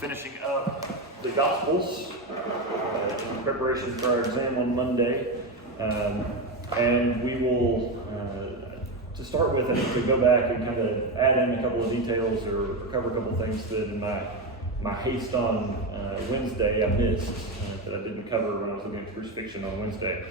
finishing up the Gospels in preparation for our exam on Monday. And we will, to start with, I think to go back and kind of add in a couple of details or cover a couple of things that in my haste on Wednesday I missed, that I didn't cover when I was looking at crucifixion on Wednesday.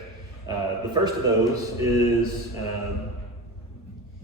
The first of those is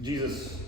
Jesus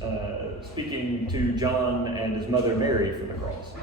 speaking to John and his mother Mary from the cross.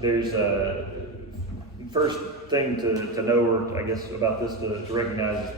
There's a first thing to know, or I guess about this to recognize, is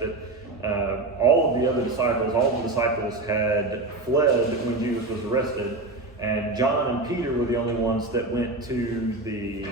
that all of the disciples had fled when Jesus was arrested, and John and Peter were the only ones that went to the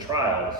trials,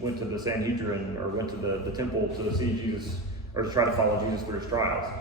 went to the Sanhedrin, or went to the temple to see Jesus, or to try to follow Jesus through his trials.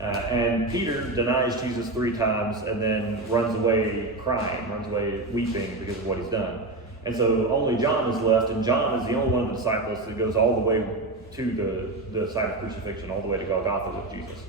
And Peter denies Jesus 3 times and then runs away crying, runs away weeping because of what he's done. And so only John is left, and John is the only one of the disciples that goes all the way to the site of crucifixion, all the way to Golgotha with Jesus.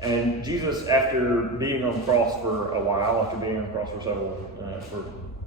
And Jesus, after being on the cross for a while, after being on the cross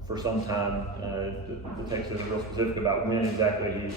for some time, the text isn't real specific about when exactly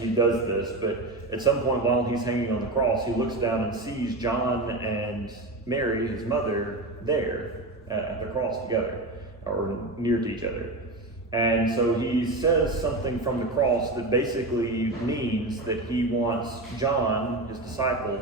he does this, but at some point while he's hanging on the cross, he looks down and sees John and Mary, his mother, there at the cross together, or near to each other. And so he says something from the cross that basically means that he wants John, his disciple,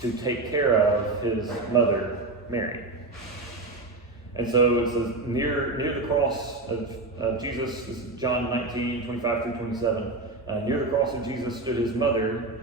to take care of his mother, Mary. And so it says, near the cross of Jesus, this is John 19, 25 through 27, near the cross of Jesus stood his mother's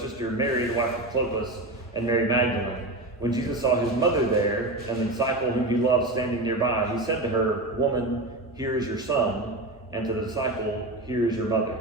sister Mary, the wife of Clopas, and Mary Magdalene. When Jesus saw his mother there, and the disciple whom he loved standing nearby, he said to her, "Woman, here is your son," and to the disciple, "Here is your mother."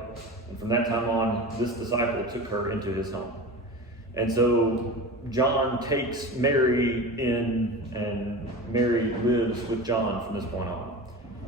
And from that time on, this disciple took her into his home. And so John takes Mary in, and Mary lives with John from this point on.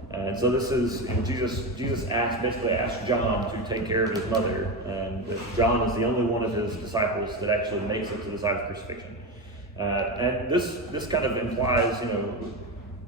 And so this is, Jesus basically asked John to take care of his mother, and John is the only one of his disciples that actually makes it to the site of crucifixion. And this kind of implies,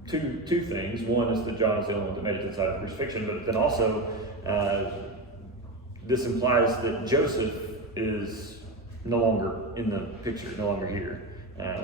two things. One is that John is the only one that made it to the site of crucifixion, but then also this implies that Joseph is no longer in the picture, no longer here.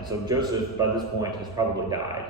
So Joseph, by this point, has probably died.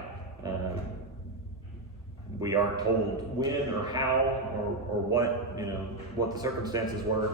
We aren't told when or how or what the circumstances were.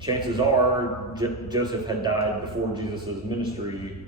Chances are Joseph had died before Jesus'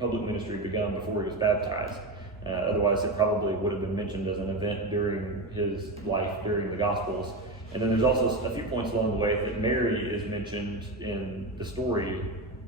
public ministry began, before he was baptized. Otherwise, it probably would have been mentioned as an event during his life, during the Gospels. And then there's also a few points along the way that Mary is mentioned in the story,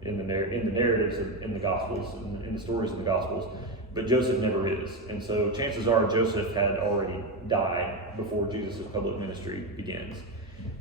in the narratives in the Gospels, in the stories in the Gospels, but Joseph never is. And so chances are Joseph had already died before Jesus' public ministry begins.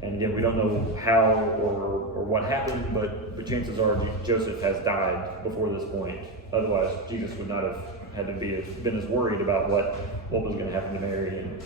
And again, we don't know how or what happened, but chances are Joseph has died before this point. Otherwise, Jesus would not have had to been as worried about what was going to happen to Mary and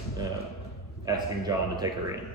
asking John to take her in.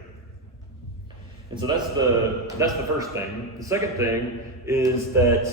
And so that's the first thing. The second thing is that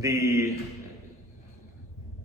the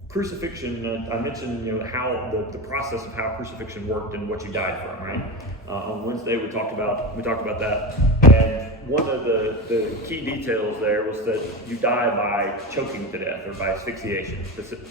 crucifixion. I mentioned how the process of how crucifixion worked and what you died from. Right. On Wednesday we talked about that, and one of the key details there was that you die by choking to death or by asphyxiation.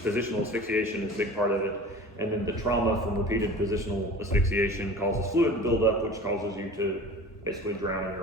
Positional asphyxiation is a big part of it. And then the trauma from repeated positional asphyxiation causes fluid to build up, which causes you to basically drown in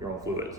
your own fluids.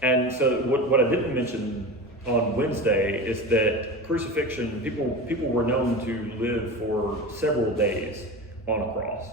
And so what I didn't mention on Wednesday is that crucifixion, people were known to live for several days on a cross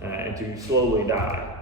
and to slowly die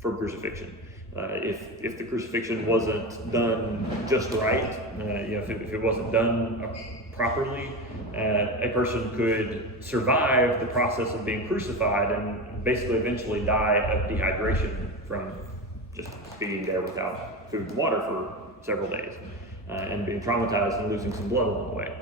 from crucifixion. If the crucifixion wasn't done just right, if it wasn't done properly, a person could survive the process of being crucified and basically eventually die of dehydration from just being there without food and water for several days, and being traumatized and losing some blood along the way.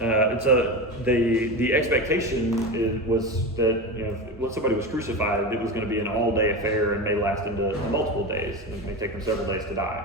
And so the expectation was that when somebody was crucified, it was going to be an all-day affair and may last into multiple days. It may take them several days to die.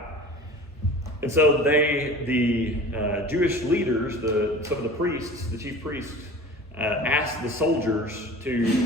And so the Jewish leaders, some of the priests, the chief priests, asked the soldiers to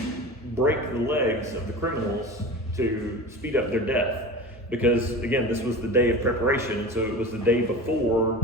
break the legs of the criminals to speed up their death. Because, again, this was the day of preparation, so it was the day before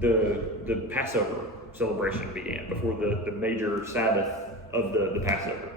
the Passover celebration began, before the major Sabbath of the Passover.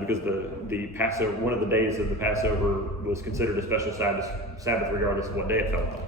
Because the Passover, one of the days of the Passover was considered a special Sabbath regardless of what day it fell on.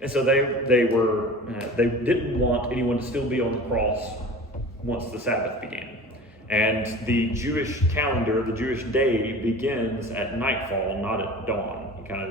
And so they didn't want anyone to still be on the cross once the Sabbath began. And the Jewish calendar, the Jewish day, begins at nightfall, not at dawn.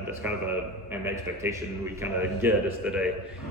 That's kind of an expectation we kind of get, is that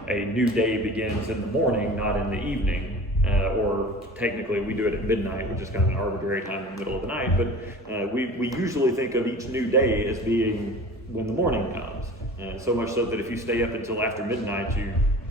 a new day begins in the morning, not in the evening. Or technically we do it at midnight, which is kind of an arbitrary time in the middle of the night. But we usually think of each new day as being when the morning comes. So much so that if you stay up until after midnight,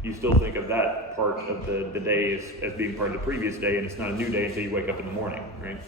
you still think of that part of the day as being part of the previous day, and it's not a new day until you wake up in the morning, right?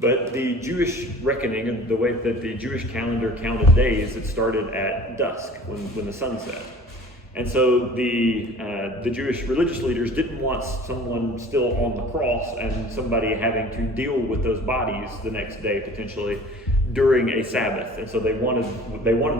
But the Jewish reckoning, and the way that the Jewish calendar counted days, it started at dusk, when the sun set. And so the Jewish religious leaders didn't want someone still on the cross and somebody having to deal with those bodies the next day potentially during a Sabbath. And so they wanted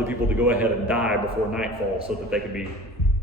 the people to go ahead and die before nightfall so that they could be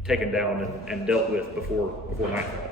taken down and dealt with before nightfall.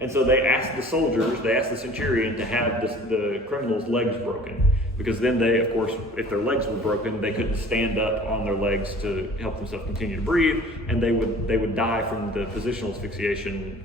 And so they asked the soldiers, they asked the centurion to have the criminals' legs broken. Because then they, of course, if their legs were broken, they couldn't stand up on their legs to help themselves continue to breathe, and they would die from the positional asphyxiation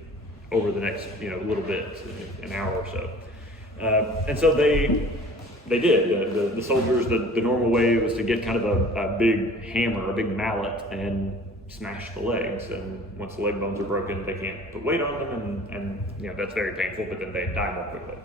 over the next little bit, an hour or so. And so they did. The soldiers, the normal way was to get kind of a big hammer, a big mallet, and smash the legs. And once the leg bones are broken, they can't put weight on them, and that's very painful. But then they die more quickly.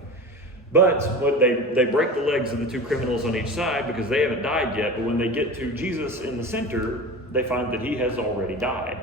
But what they break the legs of the two criminals on each side because they haven't died yet. But when they get to Jesus in the center, they find that he has already died,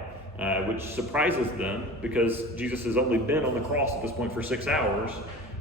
which surprises them because Jesus has only been on the cross at this point for 6 hours,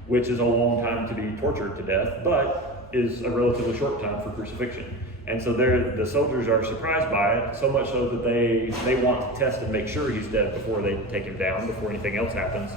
which is a long time to be tortured to death, but is a relatively short time for crucifixion. And so the soldiers are surprised by it, so much so that they want to test and make sure he's dead before they take him down, before anything else happens.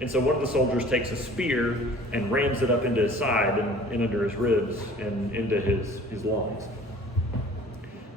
And so one of the soldiers takes a spear and rams it up into his side and under his ribs and into his lungs.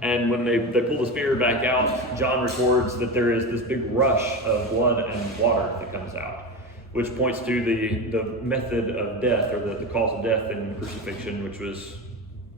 And when they pull the spear back out, John records that there is this big rush of blood and water that comes out, which points to the method of death, or the cause of death in crucifixion, which was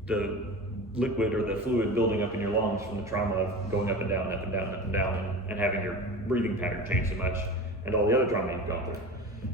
the liquid or the fluid building up in your lungs from the trauma of going up and down, up and down, up and down, and having your breathing pattern change so much, and all the other trauma you've gone through.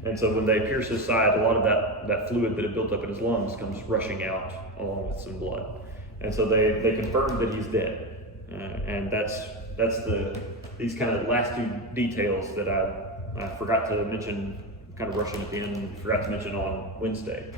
And so when they pierce his side, a lot of that fluid that had built up in his lungs comes rushing out along with some blood. And so they confirm that he's dead. And that's these kind of last two details that I forgot to mention, kind of rushing at the end, forgot to mention on Wednesday.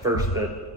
First, that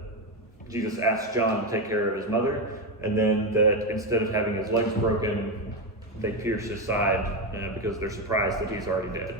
Jesus asked John to take care of his mother, and then that instead of having his legs broken, they pierce his side because they're surprised that he's already dead.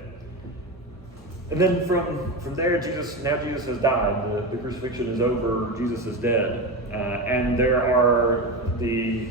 And then from there, Jesus has died. The crucifixion is over. Jesus is dead, and there are the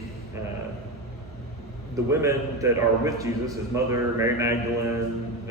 women that are with Jesus, his mother, Mary Magdalene,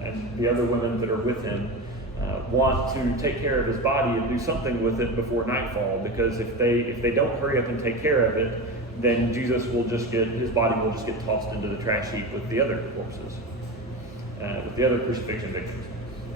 and the other women that are with him, want to take care of his body and do something with it before nightfall. Because if they don't hurry up and take care of it, then his body will just get tossed into the trash heap with the other corpses, with the other crucifixion victims.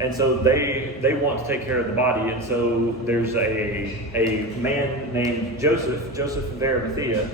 And so they want to take care of the body. And so there's a man named Joseph of Arimathea,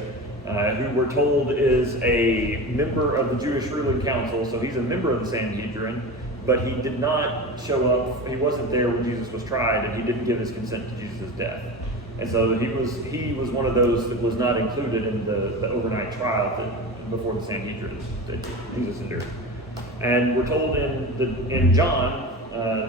who we're told is a member of the Jewish ruling council. So he's a member of the Sanhedrin, but he did not show up. He wasn't there when Jesus was tried, and he didn't give his consent to Jesus' death. And so he was one of those that was not included in the overnight trial before the Sanhedrin that Jesus endured. And we're told in John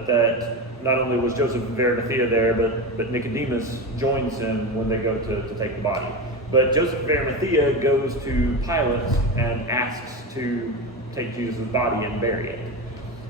that not only was Joseph of Arimathea there, but Nicodemus joins him when they go to take the body. But Joseph of Arimathea goes to Pilate and asks to take Jesus' body and bury it.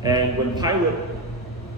And when Pilate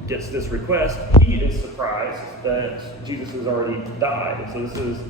gets this request, he is surprised that Jesus has already died. And so this is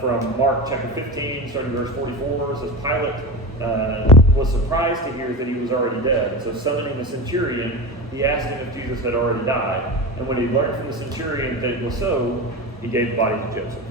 from Mark chapter 15, starting verse 44. It says, Pilate was surprised to hear that he was already dead. And so summoning the centurion, he asked him if Jesus had already died. And when he learned from the centurion that it was so, he gave the body to Joseph.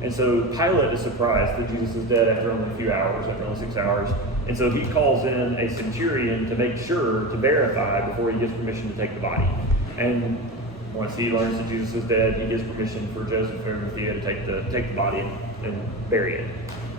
And so Pilate is surprised that Jesus is dead after only a few hours, after only 6 hours. And so he calls in a centurion to make sure, to verify before he gives permission to take the body. And once he learns that Jesus is dead, he gives permission for Joseph of Arimathea to take the body and bury it.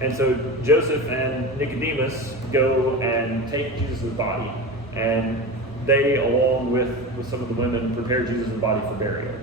And so Joseph and Nicodemus go and take Jesus' body, and they, along with some of the women, prepare Jesus' body for burial.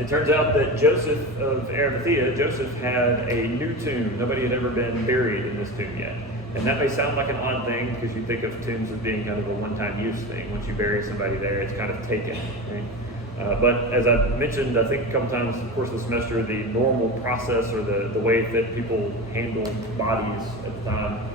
It turns out that Joseph of Arimathea, Joseph had a new tomb. Nobody had ever been buried in this tomb yet. And that may sound like an odd thing because you think of tombs as being kind of a one-time use thing. Once you bury somebody there, it's kind of taken. Right? But as I mentioned, I think a couple times in the course of the semester, the normal process or the way that people handled bodies at the time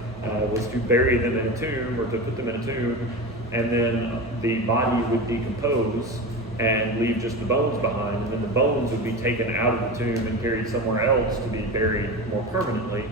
was to bury them in a tomb or to put them in a tomb, and then the body would decompose and leave just the bones behind, and then the bones would be taken out of the tomb and carried somewhere else to be buried more permanently,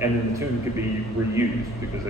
and then the tomb could be reused because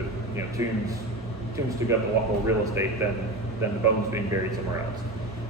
tombs took up a lot more real estate than the bones being buried somewhere else.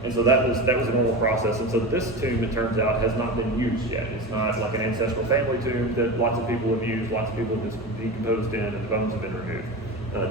And so that was a normal process. And so this tomb, it turns out, has not been used yet. It's not like an ancestral family tomb that lots of people have used, lots of people have just decomposed in, and the bones have been removed.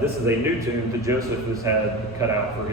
This is a new tomb that Joseph has had cut out for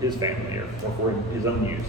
his family or for his own use.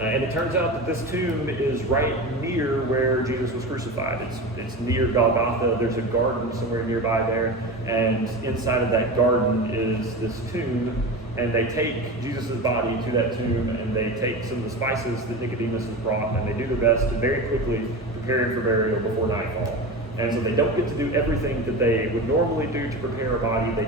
And it turns out that this tomb is right near where Jesus was crucified. It's near Golgotha. There's a garden somewhere nearby there, and inside of that garden is this tomb. And they take Jesus' body to that tomb, and they take some of the spices that Nicodemus has brought, and they do their best to very quickly prepare him for burial before nightfall. And so they don't get to do everything that they would normally do to prepare a body. They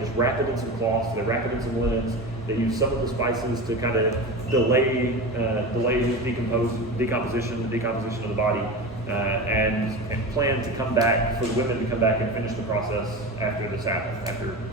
just wrap it in some cloths, they wrap it in some linens, they use some of the spices to kind of delay his decomposition of the body, and plan to come back, for the women to come back and finish the process after the Sabbath,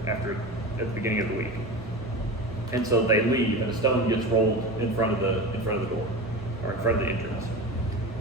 after at the beginning of the week. And so they leave, and a stone gets rolled in front of the door, or in front of the entrance.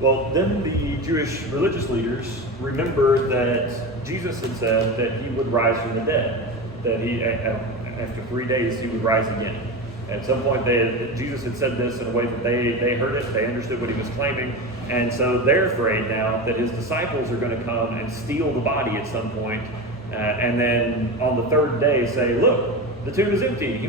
Well, then the Jewish religious leaders remember that Jesus had said that he would rise from the dead, that he, after 3 days, he would rise again. At some point, Jesus had said this in a way that they heard it, they understood what he was claiming, and so they're afraid now that his disciples are going to come and steal the body at some point, and then on the third day say, "Look, the tomb is empty, he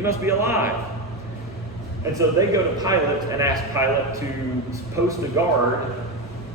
must be alive." And so they go to Pilate and ask Pilate to post a guard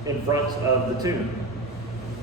in front of the tomb,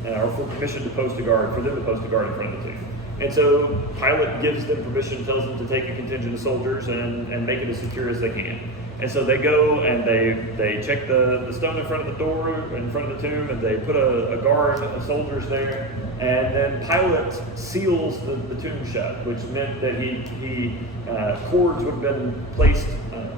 or for permission to post a guard, for them to post a guard in front of the tomb. And so Pilate gives them permission, tells them to take a contingent of soldiers and make it as secure as they can. And so they go and they check the stone in front of the door, in front of the tomb, and they put a guard of soldiers there. And then Pilate seals the tomb shut, which meant that cords would have been placed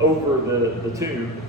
over the tomb,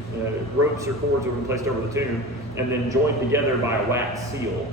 ropes or cords would have been placed over the tomb, and then joined together by a wax seal,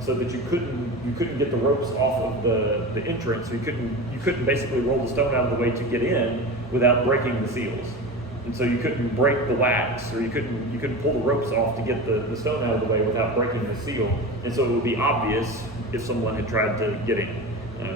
so that you couldn't get the ropes off of the entrance. So you couldn't basically roll the stone out of the way to get in without breaking the seals. And so you couldn't break the wax, or you couldn't pull the ropes off to get the stone out of the way without breaking the seal. And so it would be obvious if someone had tried to get in,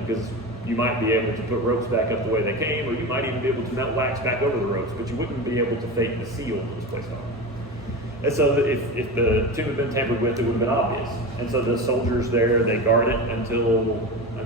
because you might be able to put ropes back up the way they came, or you might even be able to melt wax back over the ropes, but you wouldn't be able to fake the seal that was placed on it. And so if the tomb had been tampered with, it would have been obvious. And so the soldiers there, they guard it until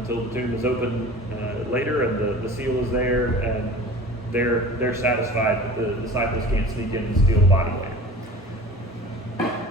the tomb is open later, and the seal is there, and they're satisfied that the disciples can't sneak in and steal the body later.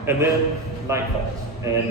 And then night falls, and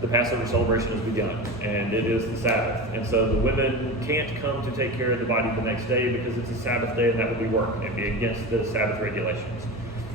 the Passover celebration has begun, and it is the Sabbath. And so the women can't come to take care of the body the next day because it's a Sabbath day, and that would be work. It'd be against the Sabbath regulations.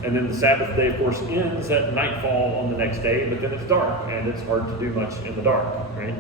And then the Sabbath day, of course, ends at nightfall on the next day, but then it's dark, and it's hard to do much in the dark, right?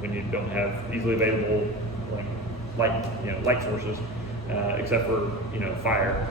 When you don't have easily available light sources. Except for fire,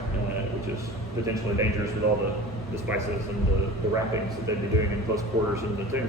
which is potentially dangerous with all the spices and the wrappings that they'd be doing in close quarters in the tomb.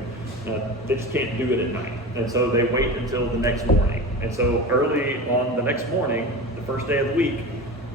They just can't do it at night, and so they wait until the next morning. And so early on the next morning, the first day of the week,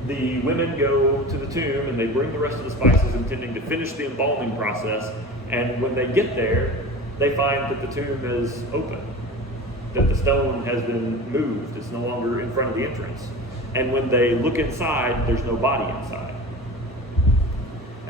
the women go to the tomb and they bring the rest of the spices, intending to finish the embalming process. And when they get there, they find that the tomb is open, that the stone has been moved. It's no longer in front of the entrance. And when they look inside, there's no body inside.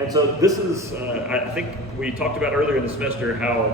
And so this is, I think we talked about earlier in the semester how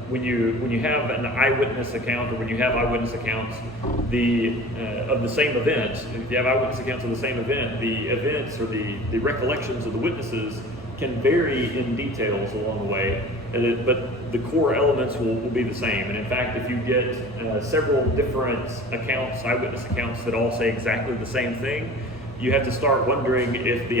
when you have an eyewitness account, or when you have eyewitness accounts of the same event, if you have eyewitness accounts of the same event, the events or the recollections of the witnesses can vary in details along the way, but the core elements will be the same. And in fact, if you get several different accounts, eyewitness accounts that all say exactly the same thing, you have to start wondering if the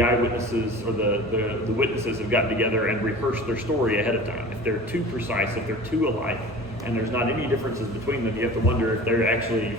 eyewitnesses or the witnesses have gotten together and rehearsed their story ahead of time. If they're too precise, if they're too alike, and there's not any differences between them, you have to wonder if they're actually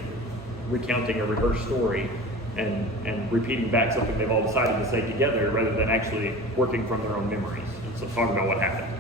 recounting a rehearsed story and repeating back something they've all decided to say together, rather than actually working from their own memories. And so talking about what happened.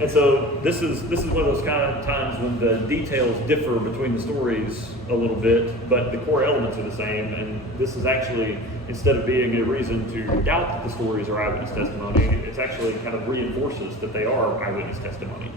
And so this is one of those kind of times when the details differ between the stories a little bit, but the core elements are the same. And this is actually, instead of being a reason to doubt that the stories are eyewitness testimony, it's actually kind of reinforces that they are eyewitness testimony.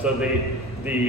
So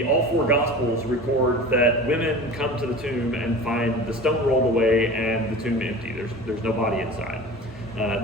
all four Gospels record that women come to the tomb and find the stone rolled away and the tomb empty. There's no body inside.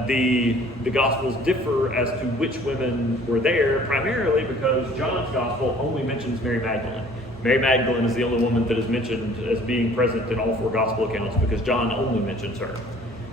The Gospels differ as to which women were there, primarily because John's Gospel only mentions Mary Magdalene. Mary Magdalene is the only woman that is mentioned as being present in all four Gospel accounts, because John only mentions her.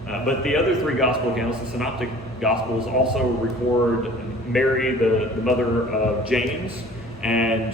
But the other three Gospel accounts, the Synoptic Gospels, also record Mary, the mother of James, and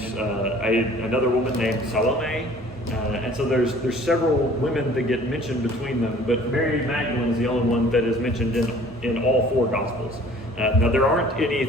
another woman named Salome. And so there's several women that get mentioned between them, but Mary Magdalene is the only one that is mentioned in all four Gospels. Now there aren't any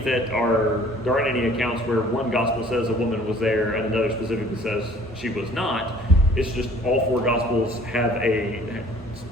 accounts where one Gospel says a woman was there and another specifically says she was not. It's just all four Gospels have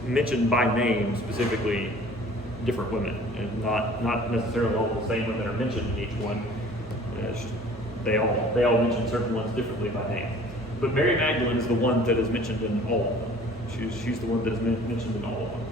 mentioned by name specifically different women, and not necessarily all the same women are mentioned in each one. It's just, they all mention certain ones differently by name. But Mary Magdalene is the one that is mentioned in all of them. She's the one that is mentioned in all of them.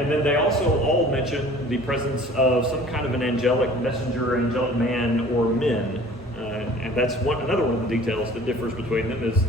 And then they also all mention the presence of some kind of an angelic messenger, angelic man, or men. And that's another one of the details that differs between them is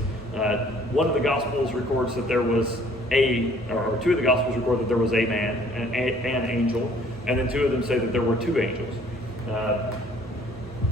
one of the Gospels records that there was or two of the Gospels record that there was a man, an angel, and then two of them say that there were two angels.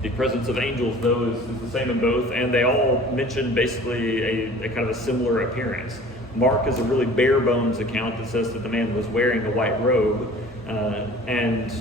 The presence of angels, though, is the same in both, and they all mention basically a kind of a similar appearance. Mark is a really bare bones account that says that the man was wearing a white robe, and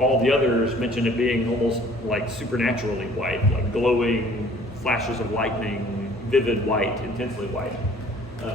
all the others mention it being almost like supernaturally white, like glowing flashes of lightning, vivid white, intensely white.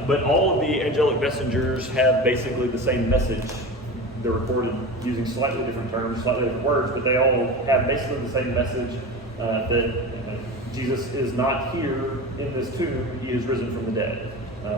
But all of the angelic messengers have basically the same message. They're recorded using slightly different terms, slightly different words, but they all have basically the same message, that Jesus is not here in this tomb, he is risen from the dead.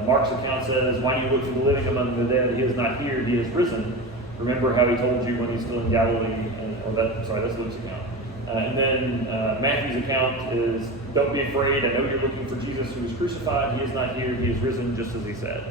Mark's account says, "Why do you look for the living among the dead? He is not here, he is risen. Remember how he told you when he's still in Galilee." That's Luke's account. And then Matthew's account is, "Don't be afraid, I know you're looking for Jesus who was crucified. He is not here, he is risen just as he said."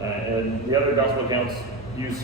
And the other gospel accounts use,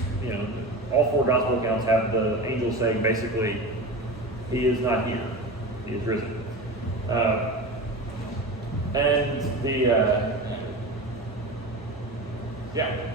all four gospel accounts have the angel saying basically, he is not here, he is risen.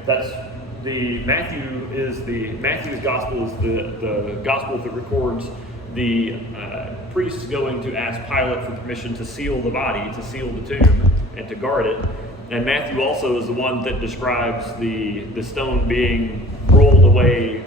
That's Matthew's gospel is the gospel that records the priests going to ask Pilate for permission to seal the body, to seal the tomb, and to guard it. And Matthew also is the one that describes the stone being rolled away,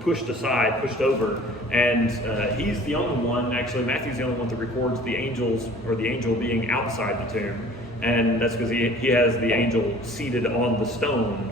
pushed aside, pushed over. And he's the only one, actually, Matthew's the only one that records the angels, or the angel being outside the tomb. And that's because he has the angel seated on the stone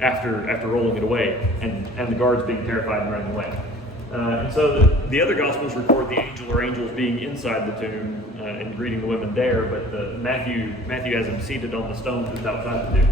after rolling it away, and the guards being terrified and running away. And so the other Gospels record the angel or angels being inside the tomb and greeting the women there, but Matthew has them seated on the stone that's outside the tomb.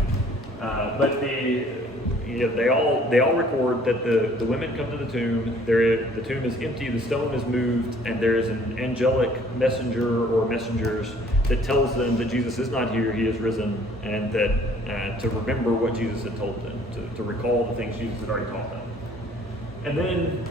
But they all record that the women come to the tomb. The tomb is empty, the stone is moved, and there is an angelic messenger or messengers that tells them that Jesus is not here, he is risen, and that to remember what Jesus had told them, to recall the things Jesus had already taught them. And then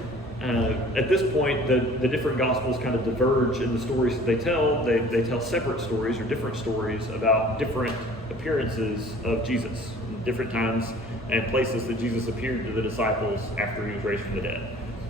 at this point, the different Gospels kind of diverge in the stories that they tell. They tell separate stories or different stories about different appearances of Jesus, different times and places that Jesus appeared to the disciples after he was raised from the dead.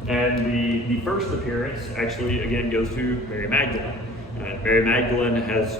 And the first appearance actually, again, goes to Mary Magdalene. Mary Magdalene has,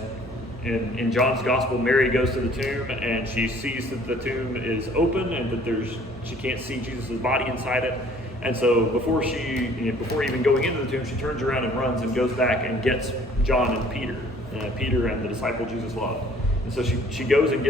in John's Gospel, Mary goes to the tomb and she sees that the tomb is open and that she can't see Jesus' body inside it. And so before even going into the tomb, she turns around and runs and goes back and gets John and Peter and the disciple Jesus loved. And so she goes and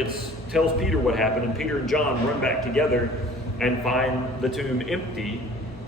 tells Peter what happened, and Peter and John run back together and find the tomb empty.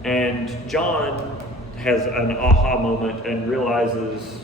And John has an aha moment and realizes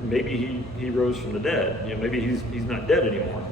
maybe he rose from the dead. Maybe he's not dead anymore.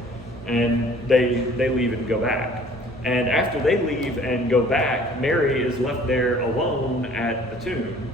And they leave and go back. And after they leave and go back, Mary is left there alone at the tomb.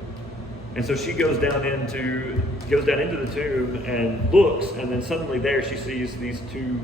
And so she goes down into the tomb and looks, and then suddenly there she sees these two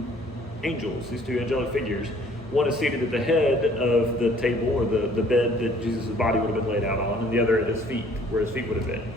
angels, these two angelic figures. One is seated at the head of the table or the bed that Jesus' body would have been laid out on, and the other at his feet, where his feet would have been.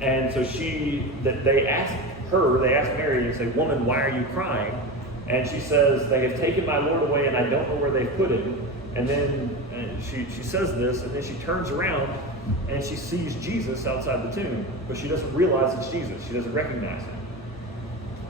And so they ask Mary and say, "Woman, why are you crying?" And she says, "They have taken my Lord away, and I don't know where they've put him." And then she says this, and then she turns around and she sees Jesus outside the tomb, but she doesn't realize it's Jesus. She doesn't recognize him.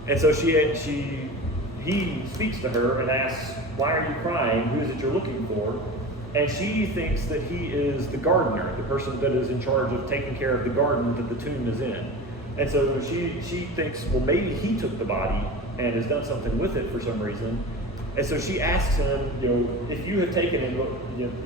And so he speaks to her and asks, "Why are you crying? Who is it you're looking for?" And she thinks that he is the gardener, the person that is in charge of taking care of the garden that the tomb is in. And so she thinks, well, maybe he took the body and has done something with it for some reason. And so she asks him, if you have taken him,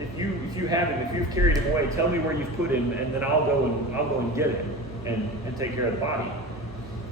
if you have him, if you've carried him away, tell me where you've put him, and then I'll go and get him and take care of the body.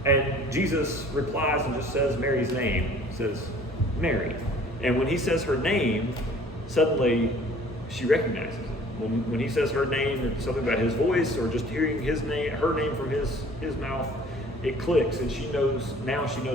And Jesus replies and just says Mary's name. He says, "Mary." And when he says her name, suddenly she recognizes him. When he says her name, and something about his voice, or just hearing her name from his mouth, it clicks, and she knows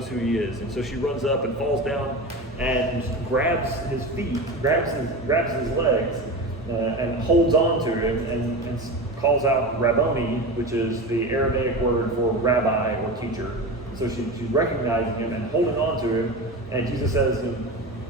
who he is. And so she runs up and falls down and grabs his feet, grabs his legs, and holds on to him and calls out Rabboni, which is the Aramaic word for rabbi or teacher. So she's recognizing him and holding on to him. And Jesus says,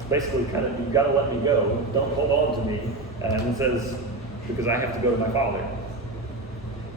basically, you've got to let me go. Don't hold on to me. And he says, because I have to go to my Father.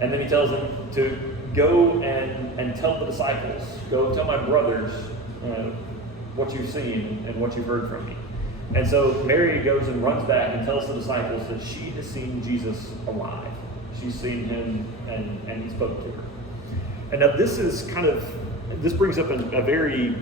And then he tells them to go and tell the disciples, go tell my brothers what you've seen and what you've heard from me. And so Mary goes and runs back and tells the disciples that she has seen Jesus alive. She's seen him and he spoke to her. And now this brings up a very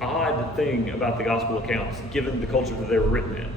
odd thing about the gospel accounts, given the culture that they were written in.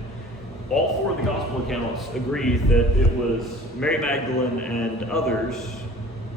All four of the gospel accounts agree that it was Mary Magdalene and others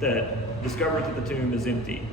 that discovered that the tomb is empty.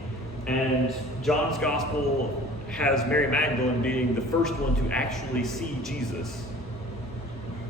And John's gospel has Mary Magdalene being the first one to actually see Jesus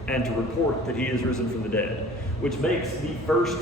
and to report that he is risen from the dead, which makes the first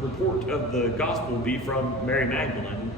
report of the gospel be from Mary Magdalene.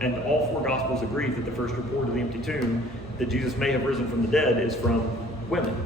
And all four gospels agree that the first report of the empty tomb, that Jesus may have risen from the dead, is from women.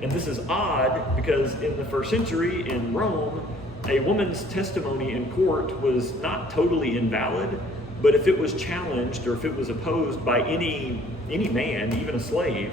And this is odd because in the first century in Rome, a woman's testimony in court was not totally invalid, but if it was challenged or if it was opposed by any man, even a slave,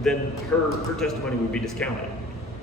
then her testimony would be discounted.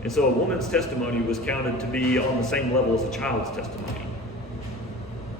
And so a woman's testimony was counted to be on the same level as a child's testimony.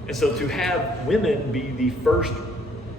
And so to have women be the first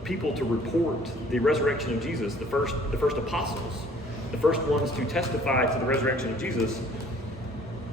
people to report the resurrection of Jesus, the first apostles, the first ones to testify to the resurrection of Jesus,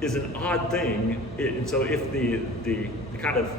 is an odd thing. And so if the kind of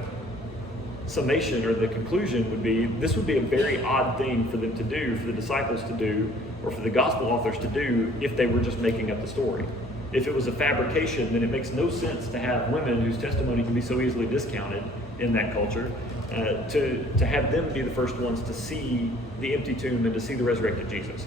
summation or the conclusion would be, this would be a very odd thing for them to do, for the disciples to do, or for the gospel authors to do, if they were just making up the story. If it was a fabrication, then it makes no sense to have women whose testimony can be so easily discounted in that culture, to have them be the first ones to see the empty tomb and to see the resurrected Jesus.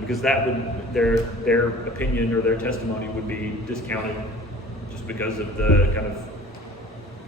Because that would, their opinion or their testimony would be discounted just because of the kind of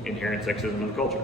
inherent sexism of the culture.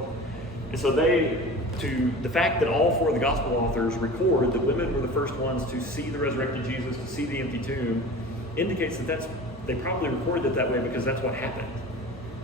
And so the fact that all four of the gospel authors record that women were the first ones to see the resurrected Jesus, to see the empty tomb, indicates that they probably recorded it that way because that's what happened.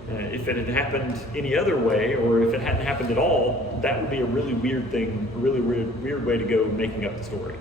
If it had happened any other way, or if it hadn't happened at all, that would be a really weird thing, a really weird way to go making up the story.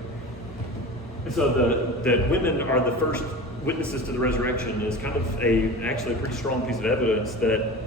And so that women are the first witnesses to the resurrection is kind of actually a pretty strong piece of evidence that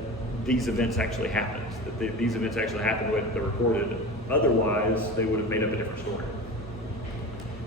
these events actually happened, that these events actually happened the way that they're recorded. Otherwise, they would have made up a different story.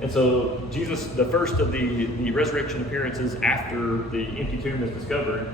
And so Jesus, the first of the resurrection appearances after the empty tomb is discovered,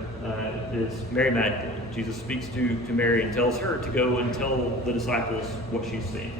is Mary Magdalene. Jesus speaks to Mary and tells her to go and tell the disciples what she's seen.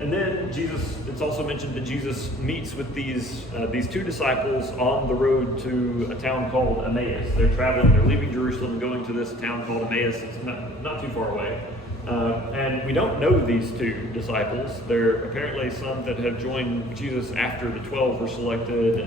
And then it's also mentioned that Jesus meets with these two disciples on the road to a town called Emmaus. They're traveling, they're leaving Jerusalem and going to this town called Emmaus. It's not too far away. And we don't know these two disciples. There are apparently some that have joined Jesus after the 12 were selected,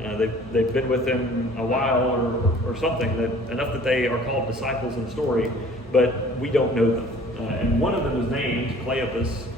and they've been with him a while or something, enough that they are called disciples in the story, but we don't know them. And one of them is named Cleopas.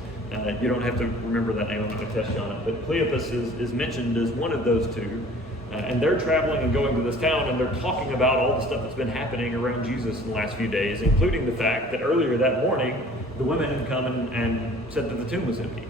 You don't have to remember that name, I'm not going to test you on it, but Cleopas is mentioned as one of those two. And they're traveling and going to this town, and they're talking about all the stuff that's been happening around Jesus in the last few days, including the fact that earlier that morning, the women had come and said that the tomb was empty.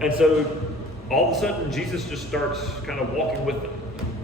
And so all of a sudden, Jesus just starts kind of walking with them.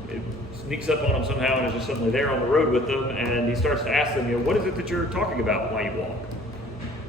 It sneaks up on them somehow and is just suddenly there on the road with them, and he starts to ask them, what is it that you're talking about while you walk?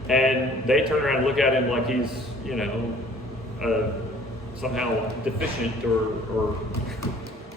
And they turn around and look at him like he's, somehow deficient or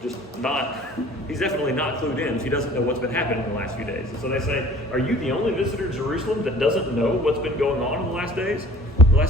just not, he's definitely not clued in if he doesn't know what's been happening in the last few days. And so they say, are you the only visitor to Jerusalem that doesn't know what's been going on in the last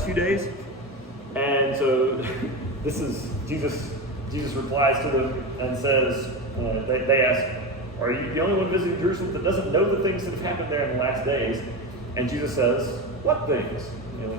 few days? And so this is, Jesus replies to them and says, they ask, are you the only one visiting Jerusalem that doesn't know the things that have happened there in the last days? And Jesus says, what things?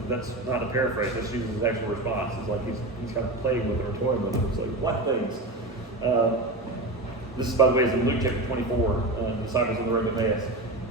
That's not a paraphrase, that's Jesus' actual response. It's like he's kind of playing with it or toying with it. It's like, what things? This is, by the way, is in Luke chapter 24, the disciples on the road to Emmaus.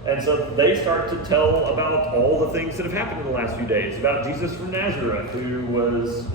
And so they start to tell about all the things that have happened in the last few days, about Jesus from Nazareth, who was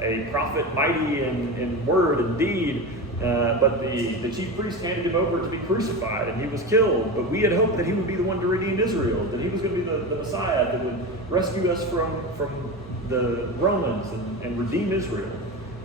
a prophet mighty in word and deed, but the chief priest handed him over to be crucified, and he was killed. But we had hoped that he would be the one to redeem Israel, that he was going to be the Messiah that would rescue us from the Romans and redeem Israel.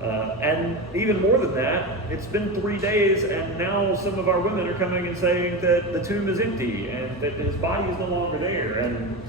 And even more than that, it's been 3 days, and now some of our women are coming and saying that the tomb is empty and that his body is no longer there, and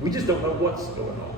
we just don't know what's going on.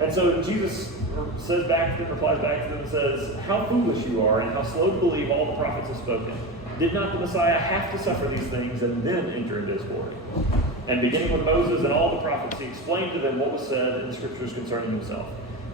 And so Jesus replies back to them and says, how foolish you are, and how slow to believe all the prophets have spoken. Did not the Messiah have to suffer these things and then enter into his glory? And beginning with Moses and all the prophets, he explained to them what was said in the scriptures concerning himself.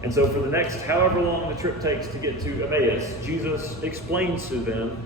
And so for the next however long the trip takes to get to Emmaus, Jesus explains to them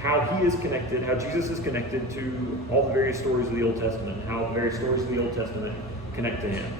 how he is connected, how Jesus is connected to all the various stories of the Old Testament, how the various stories of the Old Testament connect to him.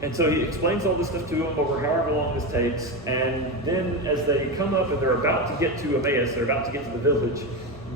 And so he explains all this stuff to them over however long this takes, and then as they come up and they're about to get to Emmaus, they're about to get to the village,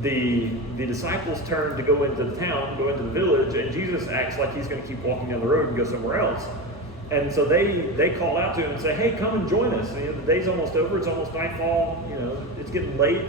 the disciples turn to go into the town, go into the village, and Jesus acts like he's going to keep walking down the road and go somewhere else. And so they call out to him and say, hey, come and join us. The day's almost over. It's almost nightfall. It's getting late.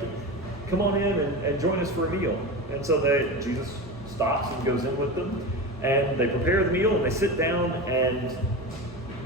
Come on in and join us for a meal. And so Jesus stops and goes in with them. And they prepare the meal and they sit down, and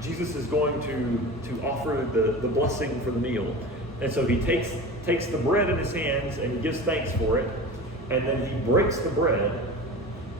Jesus is going to offer the blessing for the meal. And so he takes the bread in his hands and he gives thanks for it. And then he breaks the bread.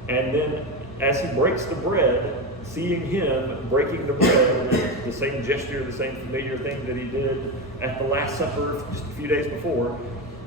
And then as he breaks the bread, seeing him breaking the bread, the same gesture, the same familiar thing that he did at the Last Supper just a few days before,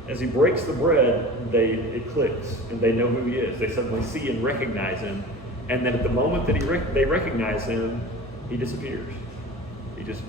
as he breaks the bread, it clicks, and they know who he is. They suddenly see and recognize him, and then at the moment that they recognize him, he disappears. He just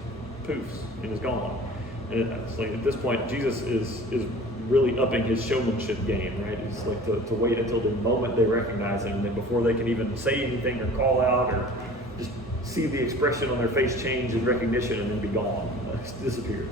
poofs and is gone. And it's like at this point, Jesus is really upping his showmanship game, right? It's like to wait until the moment they recognize him, and then before they can even say anything or call out or just see the expression on their face change in recognition and then be gone, disappear.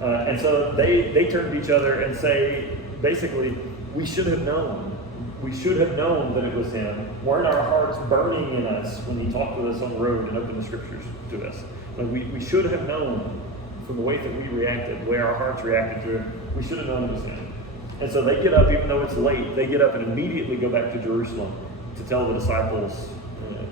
And so they turn to each other and say, basically, we should have known. We should have known that it was him. Weren't our hearts burning in us when he talked with us on the road and opened the scriptures to us? Like we should have known from the way that we reacted, the way our hearts reacted to him. We should have known it was him. And so they get up, even though it's late, they get up and immediately go back to Jerusalem to tell the disciples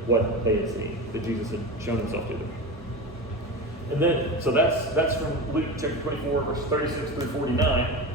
what they had seen, that Jesus had shown himself to them. And then, so that's from Luke chapter 24, verse 36 through 49.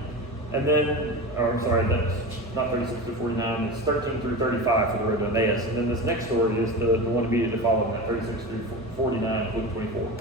And then, or I'm sorry, that's not 36 through 49, it's 13 through 35 for the road to Emmaus. And then this next story is the one immediately following that, 36 through 49, Luke 24.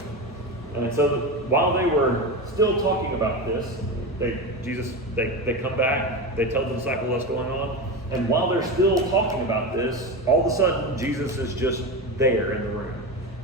And so while they were still talking about this, they come back, they tell the disciples what's going on. And while they're still talking about this, all of a sudden Jesus is just there in the room.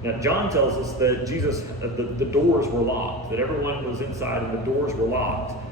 Now, John tells us that Jesus, the doors were locked, that everyone was inside and the doors were locked.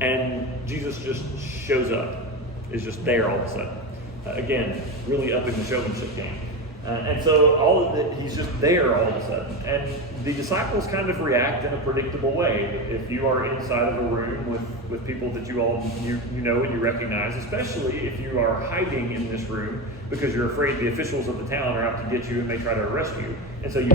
And Jesus just shows up, is just there all of a sudden. Again, really upping the showmanship game. And so he's just there all of a sudden. And the disciples kind of react in a predictable way. If you are inside of a room with people that you know and you recognize, especially if you are hiding in this room because you're afraid the officials of the town are out to get you and may try to arrest you. And so you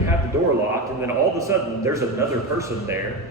have the door locked, and then all of a sudden there's another person there.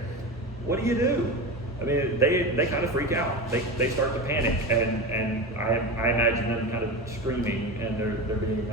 What do? I mean, they kind of freak out. They start to panic, and I imagine them kind of screaming, and they're being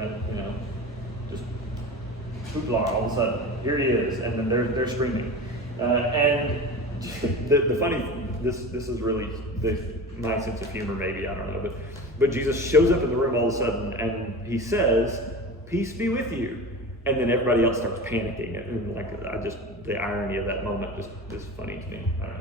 just hoopla all of a sudden. Here he is, and then they're screaming. And the funny, this is really my sense of humor, maybe, I don't know, but Jesus shows up in the room all of a sudden, and he says, "Peace be with you." And then everybody else starts panicking. And the irony of that moment just is funny to me. I don't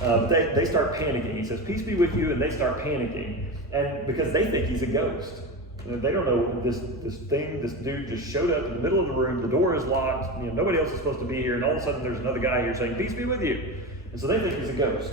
know. But they start panicking. He says, "Peace be with you," and they start panicking, and because they think he's a ghost. They don't know this dude just showed up in the middle of the room. The door is locked. Nobody else is supposed to be here, and all of a sudden there's another guy here saying, "Peace be with you," and so they think he's a ghost.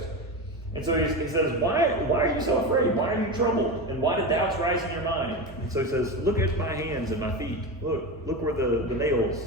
And so he says, why are you so afraid? Why are you troubled? And why did doubts rise in your mind? And so he says, "Look at my hands and my feet. Look where the nails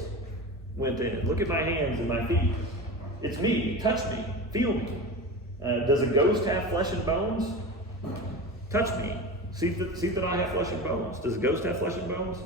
went in. Look at my hands and my feet. It's me. Touch me. Feel me. Does a ghost have flesh and bones? Touch me. See that I have flesh and bones. Does a ghost have flesh and bones?"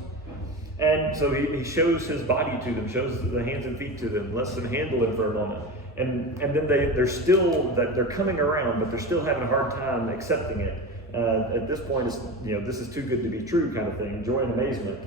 And so he shows his body to them, shows the hands and feet to them, lets them handle him for a moment. And then they're coming around, but they're still having a hard time accepting it. At this point, this is too good to be true kind of thing. Joy and amazement,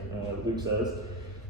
Luke says.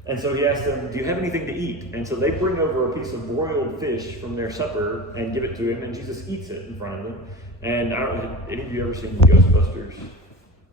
And so he asks them, "Do you have anything to eat?" And so they bring over a piece of broiled fish from their supper and give it to him, and Jesus eats it in front of them. And I don't know, any of you ever seen Ghostbusters?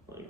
Like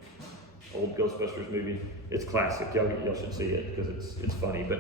old Ghostbusters movie? It's classic. Y'all should see it because it's funny. But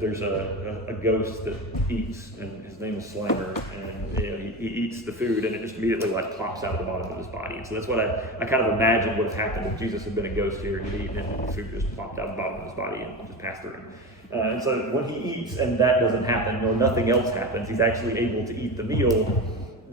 there's a ghost that eats, and his name is Slimer, and he eats the food, and it just immediately pops out of the bottom of his body. And so that's what I kind of imagined would have happened if Jesus had been a ghost here. He'd eaten it, and the food just popped out of the bottom of his body and just passed through him. And so when he eats and that doesn't happen, or nothing else happens, he's actually able to eat the meal.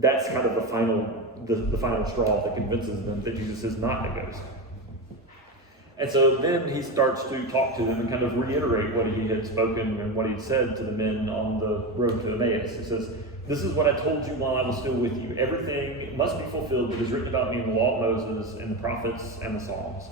That's kind of the final straw that convinces them that Jesus is not a ghost. And so then he starts to talk to them and kind of reiterate what he had spoken and what he said to the men on the road to Emmaus. He says, "This is what I told you while I was still with you. Everything must be fulfilled that is written about me in the law of Moses and the prophets and the Psalms."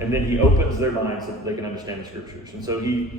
And then he opens their minds so that they can understand the scriptures. And so he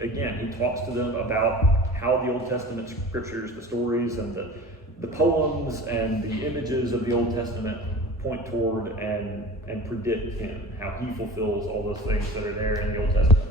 talks to them about how the Old Testament scriptures, the stories and the poems and the images of the Old Testament point toward and predict him, how he fulfills all those things that are there in the Old Testament.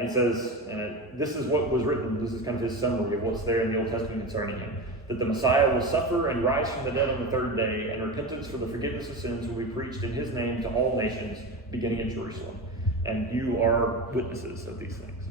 He says, this is what was written. This is kind of his summary of what's there in the Old Testament concerning him. That the Messiah will suffer and rise from the dead on the third day, and repentance for the forgiveness of sins will be preached in his name to all nations, beginning in Jerusalem. And you are witnesses of these things.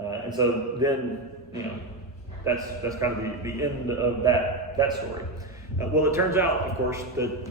And so then, that's kind of the end of that story. Well, it turns out, of course, that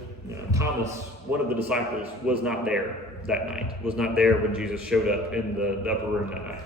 Thomas, one of the disciples, was not there that night, was not there when Jesus showed up in the upper room that night.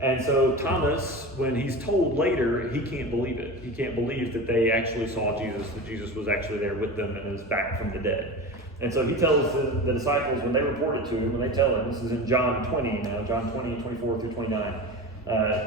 And so Thomas, when he's told later, he can't believe it. He can't believe that they actually saw Jesus, that Jesus was actually there with them and is back from the dead. And so he tells the disciples, when they report it to him, when they tell him, this is in John 20 now, John 20, 24 through 29.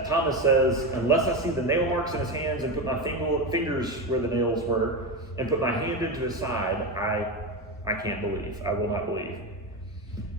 Thomas says, "Unless I see the nail marks in his hands and put my fingers where the nails were and put my hand into his side, I can't believe. I will not believe."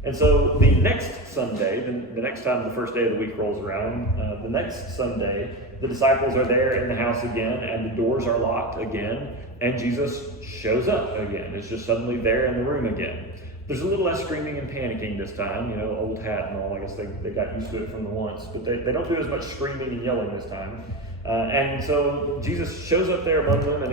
And so the next Sunday, the next time the first day of the week rolls around, the next Sunday, the disciples are there in the house again, and the doors are locked again, and Jesus shows up again. It's just suddenly there in the room again. There's a little less screaming and panicking this time, old hat and all. I guess they got used to it from the once, but they don't do as much screaming and yelling this time. And so Jesus shows up there among them and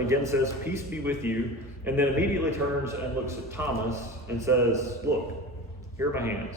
again says, "Peace be with you," and then immediately turns and looks at Thomas and says, "Look, here are my hands.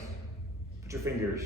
Put your fingers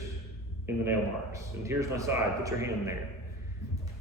in the nail marks. And here's my side. Put your hand there.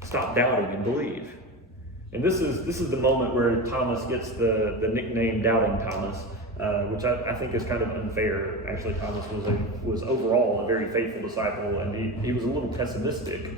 Stop doubting and believe." And this is the moment where Thomas gets the nickname Doubting Thomas, which I think is kind of unfair. Actually, Thomas was overall a very faithful disciple, and he was a little pessimistic.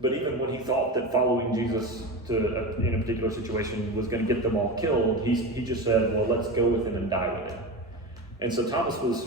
But even when he thought that following Jesus in a particular situation was going to get them all killed, he just said, "Well, let's go with him and die with him." And so Thomas was,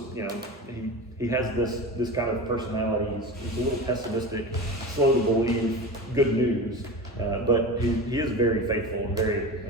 he has this kind of personality. He's a little pessimistic, slow to believe good news, but he is very faithful and very,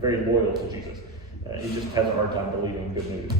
very loyal to Jesus. He just has a hard time believing good news.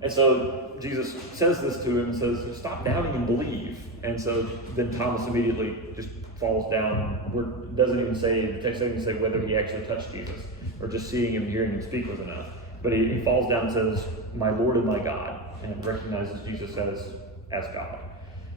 And so Jesus says this to him, says, "Stop doubting and believe." And so then Thomas immediately just falls down. The text doesn't even say whether he actually touched Jesus, or just seeing him, hearing him speak was enough. But he falls down and says, "My Lord and my God," and recognizes Jesus as God.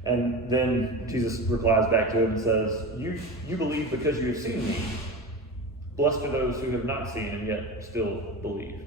And then Jesus replies back to him and says, You believe because you have seen me. Blessed are those who have not seen and yet still believe."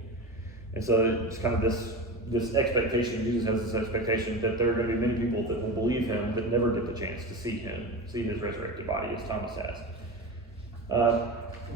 And so it's kind of this expectation. Jesus has this expectation that there are going to be many people that will believe him that never get the chance to see him, see his resurrected body, as Thomas has.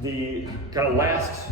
The kind of last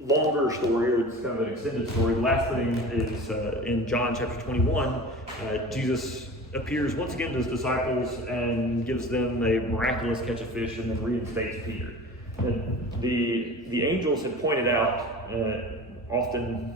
longer story, or it's kind of an extended story, the last thing is in John chapter 21, Jesus appears once again to his disciples and gives them a miraculous catch of fish and then reinstates Peter. And the angels had pointed out often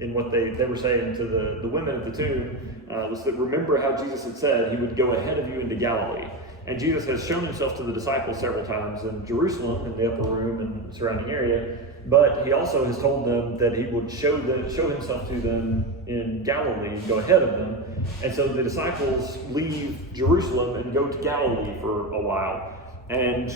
in what they were saying to the women at the tomb was that, remember how Jesus had said he would go ahead of you into Galilee. And Jesus has shown himself to the disciples several times in Jerusalem, in the upper room and surrounding area, but he also has told them that he would show himself to them in Galilee, go ahead of them. And so the disciples leave Jerusalem and go to Galilee for a while. And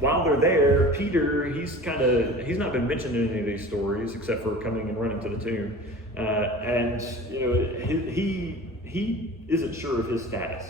while they're there, Peter, he's not been mentioned in any of these stories except for coming and running to the tomb. He isn't sure of his status.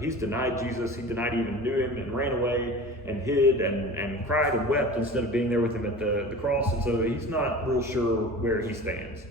He's denied Jesus. He denied he even knew him and ran away and hid and cried and wept instead of being there with him at the cross. And so he's not real sure where he stands.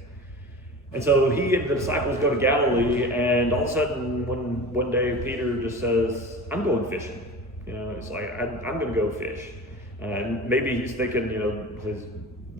And so he and the disciples go to Galilee, and all of a sudden, one day Peter just says, "I'm going fishing." It's like, I'm going to go fish. And maybe he's thinking,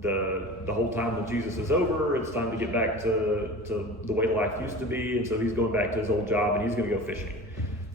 the whole time with Jesus is over. It's time to get back to the way life used to be. And so he's going back to his old job, and he's going to go fishing.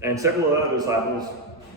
And several other disciples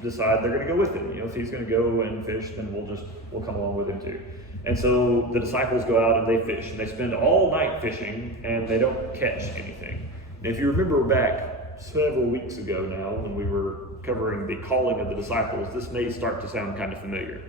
decide they're going to go with him. If he's going to go and fish, then we'll come along with him too. And so the disciples go out and they fish, and they spend all night fishing, and they don't catch anything. And if you remember back several weeks ago now, when we were covering the calling of the disciples, this may start to sound kind of familiar.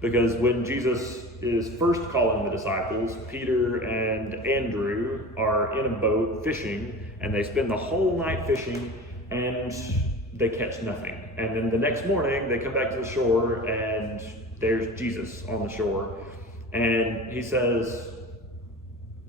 Because when Jesus is first calling the disciples, Peter and Andrew are in a boat fishing, and they spend the whole night fishing, and they catch nothing. And then the next morning, they come back to the shore, and there's Jesus on the shore. And he says,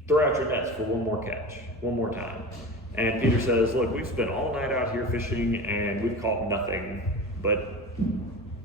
"Throw out your nets for one more catch, one more time." And Peter says, "Look, we've spent all night out here fishing, and we've caught nothing. But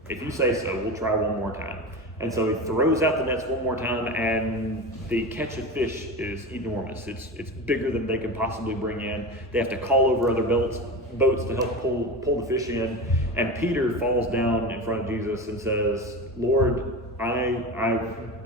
if you say so, we'll try one more time." And so he throws out the nets one more time, and the catch of fish is enormous. It's bigger than they can possibly bring in. They have to call over other boats to help pull the fish in. And Peter falls down in front of Jesus and says, "Lord, I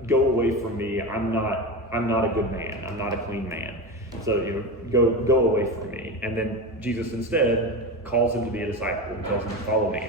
go away from me. I'm not a good man. I'm not a clean man. So go away from me." And then Jesus instead calls him to be a disciple and tells him to follow me.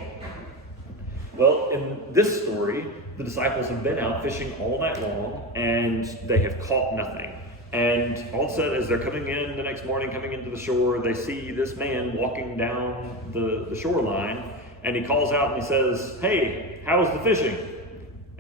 Well, in this story, the disciples have been out fishing all night long, and they have caught nothing. And all of a sudden, as they're coming in the next morning, coming into the shore, they see this man walking down the shoreline, and he calls out and he says, "Hey, how was the fishing?"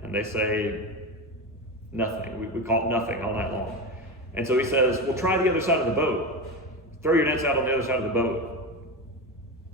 And they say, "Nothing. We caught nothing all night long." And so he says, "Well, try the other side of the boat. Throw your nets out on the other side of the boat."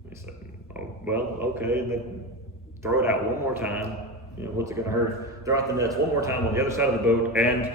And he said, "Oh, well, okay." And then throw it out one more time. What's it going to hurt? Throw out the nets one more time on the other side of the boat, and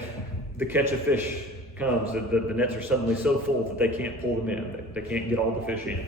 the catch of fish comes. The nets are suddenly so full that they can't pull them in. They can't get all the fish in.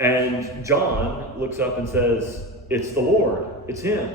And John looks up and says, "It's the Lord, it's him."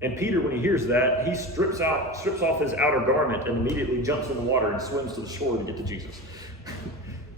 And Peter, when he hears that, he strips off his outer garment and immediately jumps in the water and swims to the shore to get to Jesus.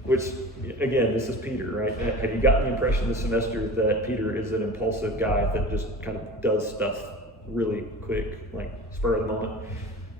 Which, again, this is Peter, right? Have you gotten the impression this semester that Peter is an impulsive guy that just kind of does stuff really quick, like spur of the moment?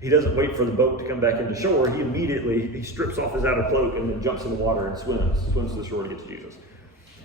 He doesn't wait for the boat to come back into shore. He strips off his outer cloak and then jumps in the water and swims to the shore to get to Jesus.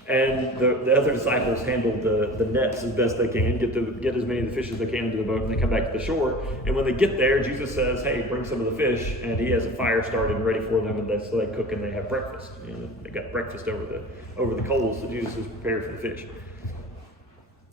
And the other disciples handled the nets as best they can, get as many of the fish as they can into the boat, and they come back to the shore. And when they get there, Jesus says, "Hey, bring some of the fish," and he has a fire started and ready for them, and so they cook and they have breakfast. They got breakfast over the coals that Jesus has prepared for the fish.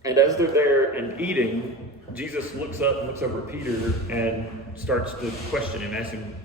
And as they're there and eating, Jesus looks up and looks over at Peter and starts to question him,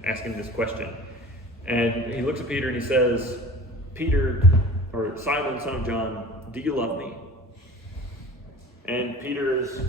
asking this question. And he looks at Peter and he says, "Peter, or Simon, son of John, do you love me?" And Peter is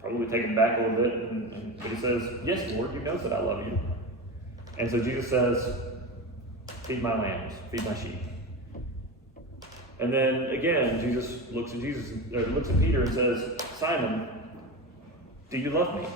probably taken back a little bit, and he says, "Yes, Lord, you know that I love you." And so Jesus says, "Feed my lambs, feed my sheep." And then again, Jesus looks at Peter and says, "Simon, do you love me?"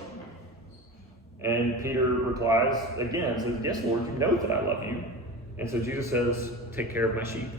And Peter replies again, says, "Yes, Lord, you know that I love you." And so Jesus says, "Take care of my sheep."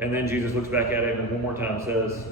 And then Jesus looks back at him and one more time says,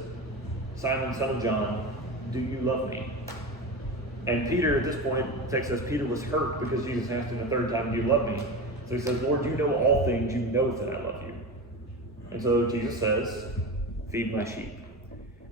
"Simon, son of John, do you love me?" And Peter, at this point, the text says Peter was hurt because Jesus asked him the third time, "Do you love me?" So he says, "Lord, you know all things. You know that I love you." And so Jesus says, "Feed my sheep."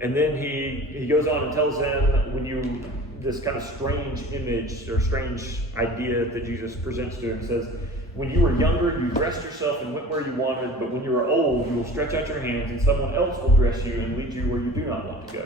And then he goes on and tells him, this kind of strange image or strange idea that Jesus presents to him, says, "When you were younger, you dressed yourself and went where you wanted, but when you are old, you will stretch out your hands and someone else will dress you and lead you where you do not want to go."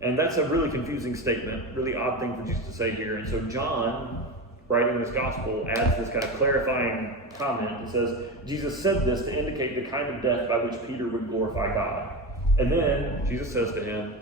And that's a really confusing statement, really odd thing for Jesus to say here. And so John, writing this gospel, adds this kind of clarifying comment and says, Jesus said this to indicate the kind of death by which Peter would glorify God. And then Jesus says to him,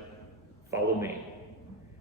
"Follow me."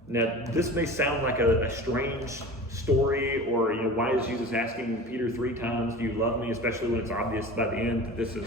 Now, this may sound like a strange story, or why is Jesus asking Peter 3 times, "Do you love me?" Especially when it's obvious by the end that this is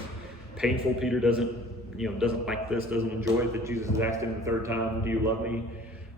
painful. Peter doesn't like this, doesn't enjoy it that Jesus has asked him the third time, "Do you love me?"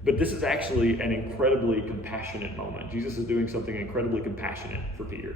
But this is actually an incredibly compassionate moment. Jesus is doing something incredibly compassionate for Peter.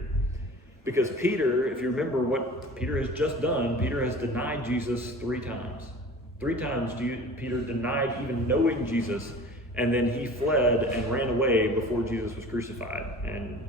Because Peter, if you remember what Peter has just done, Peter has denied Jesus 3 times. 3 times Peter denied even knowing Jesus, and then he fled and ran away before Jesus was crucified. And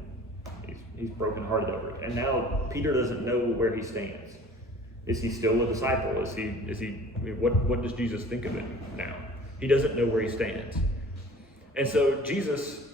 he's brokenhearted over it. And now Peter doesn't know where he stands. Is he still a disciple? What does Jesus think of him now? He doesn't know where he stands. And so Jesus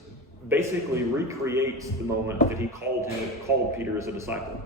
basically recreates the moment that he called Peter as a disciple.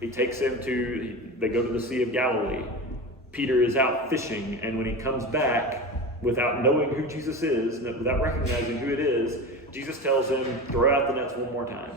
He takes him they go to the Sea of Galilee. Peter is out fishing, and when he comes back, without knowing who Jesus is, without recognizing who it is, Jesus tells him, "Throw out the nets one more time."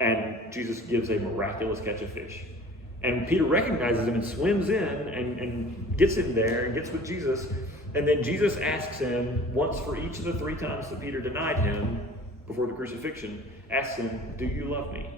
And Jesus gives a miraculous catch of fish. And Peter recognizes him and swims in and gets in there and gets with Jesus. And then Jesus asks him, once for each of the 3 times that Peter denied him before the crucifixion, asks him, "Do you love me?"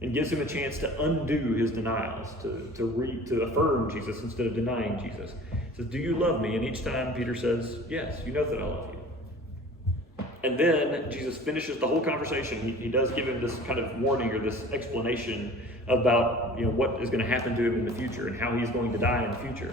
And gives him a chance to undo his denials, to affirm Jesus instead of denying Jesus. He says, "Do you love me?" And each time Peter says, "Yes, you know that I love you." And then Jesus finishes the whole conversation. He does give him this kind of warning or this explanation about what is going to happen to him in the future and how he's going to die in the future.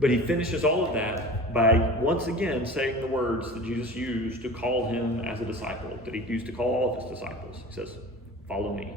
But he finishes all of that by once again saying the words that Jesus used to call him as a disciple, that he used to call all of his disciples. He says, "Follow me."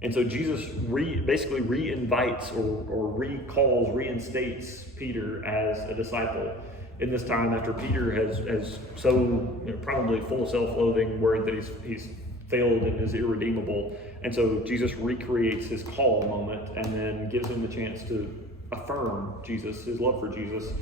And so Jesus basically re-invites or reinstates Peter as a disciple in this time after Peter has so probably full of self-loathing, worried that he's failed and is irredeemable. And so Jesus recreates his call moment and then gives him the chance to affirm Jesus, his love for Jesus,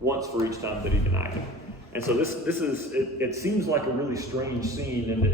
once for each time that he denied him. And so it seems like a really strange scene, and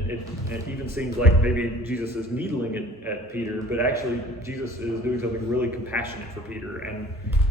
it even seems like maybe Jesus is needling it at Peter, but actually Jesus is doing something really compassionate for Peter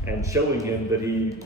and showing him that he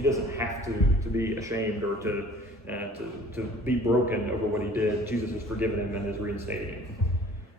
doesn't have to be ashamed or to be broken over what he did. Jesus has forgiven him and is reinstating him.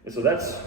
And so that's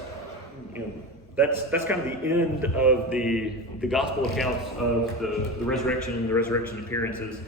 that's kind of the end of the gospel accounts of the resurrection and the resurrection appearances.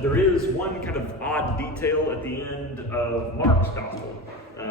There is one kind of odd detail at the end of Mark's gospel.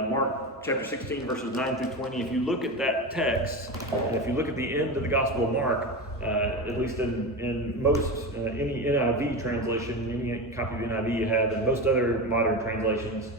Mark chapter 16, verses 9 through 20. If you look at that text, and if you look at the end of the Gospel of Mark, at least in most, any NIV translation, any copy of the NIV you have, and most other modern translations,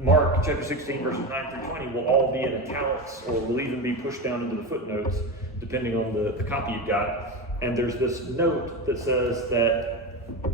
Mark chapter 16, verses 9 through 20 will all be in italics, or will even be pushed down into the footnotes, depending on the copy you've got. And there's this note that says that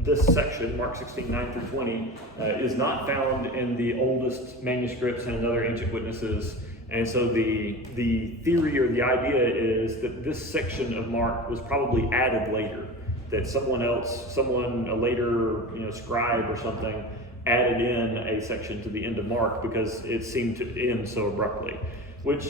this section, Mark 16, 9 through 20, is not found in the oldest manuscripts and other ancient witnesses. And so the theory or the idea is that this section of Mark was probably added later, that someone else, a later scribe or something, added in a section to the end of Mark because it seemed to end so abruptly, which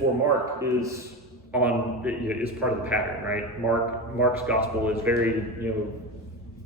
for Mark is part of the pattern, right? Mark's gospel is very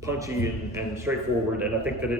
punchy and straightforward, and I think that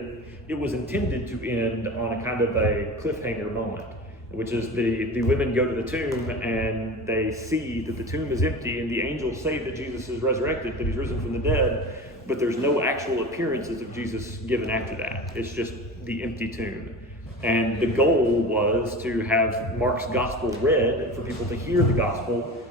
it was intended to end on a kind of a cliffhanger moment, which is the women go to the tomb and they see that the tomb is empty, and the angels say that Jesus is resurrected, that he's risen from the dead, but there's no actual appearances of Jesus given after that. It's just the empty tomb. And the goal was to have Mark's gospel read, for people to hear the gospel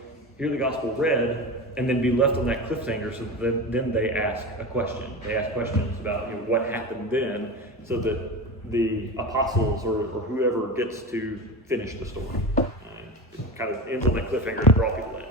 read, and then be left on that cliffhanger, so that then they ask a question. They ask questions about what happened then, so that the apostles or whoever gets to finish the story. It kind of ends on that cliffhanger to draw people in.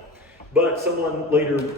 But someone later,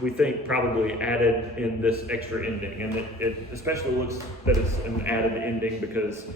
we think, probably added in this extra ending, and it especially looks that it's an added ending because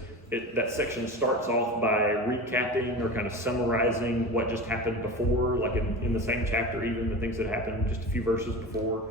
that section starts off by recapping or kind of summarizing what just happened before, like in the same chapter, even the things that happened just a few verses before,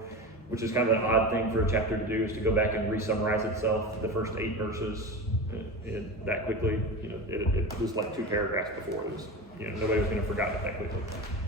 which is kind of an odd thing for a chapter to do, is to go back and re-summarize itself, the first 8 verses that quickly. It was like 2 paragraphs before. It was, nobody was going to forget it that quickly.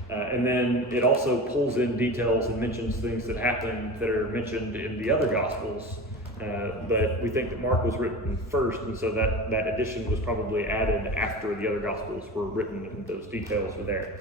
And then it also pulls in details and mentions things that happened that are mentioned in the other Gospels. But we think that Mark was written first, and so that addition was probably added after the other Gospels were written, and those details were there.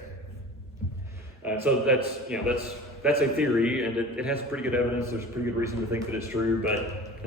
So that's a theory, and it has pretty good evidence. There's pretty good reason to think that it's true. But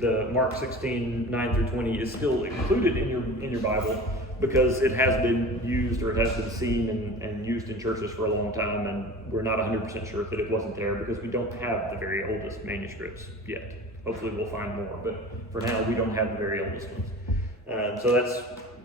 the Mark 16, 9 through 20 is still included in your Bible because it has been used, or it has been seen and used in churches for a long time, and we're not 100% sure that it wasn't there because we don't have the very oldest manuscripts yet. Hopefully we'll find more, but for now we don't have the very oldest ones. So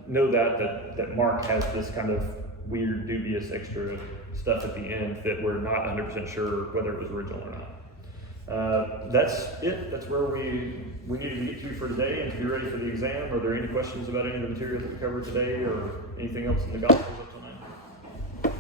know that Mark has this kind of weird, dubious extra stuff at the end that we're not 100% sure whether it was original or not. That's it. That's where we needed to get through for today, and to be ready for the exam. Are there any questions about any of the materials that we covered today, or anything else in the Gospels up till now?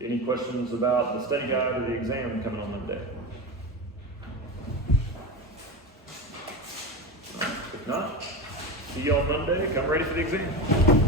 Any questions about the study guide or the exam coming on Monday? If not, see you on Monday. Come ready for the exam.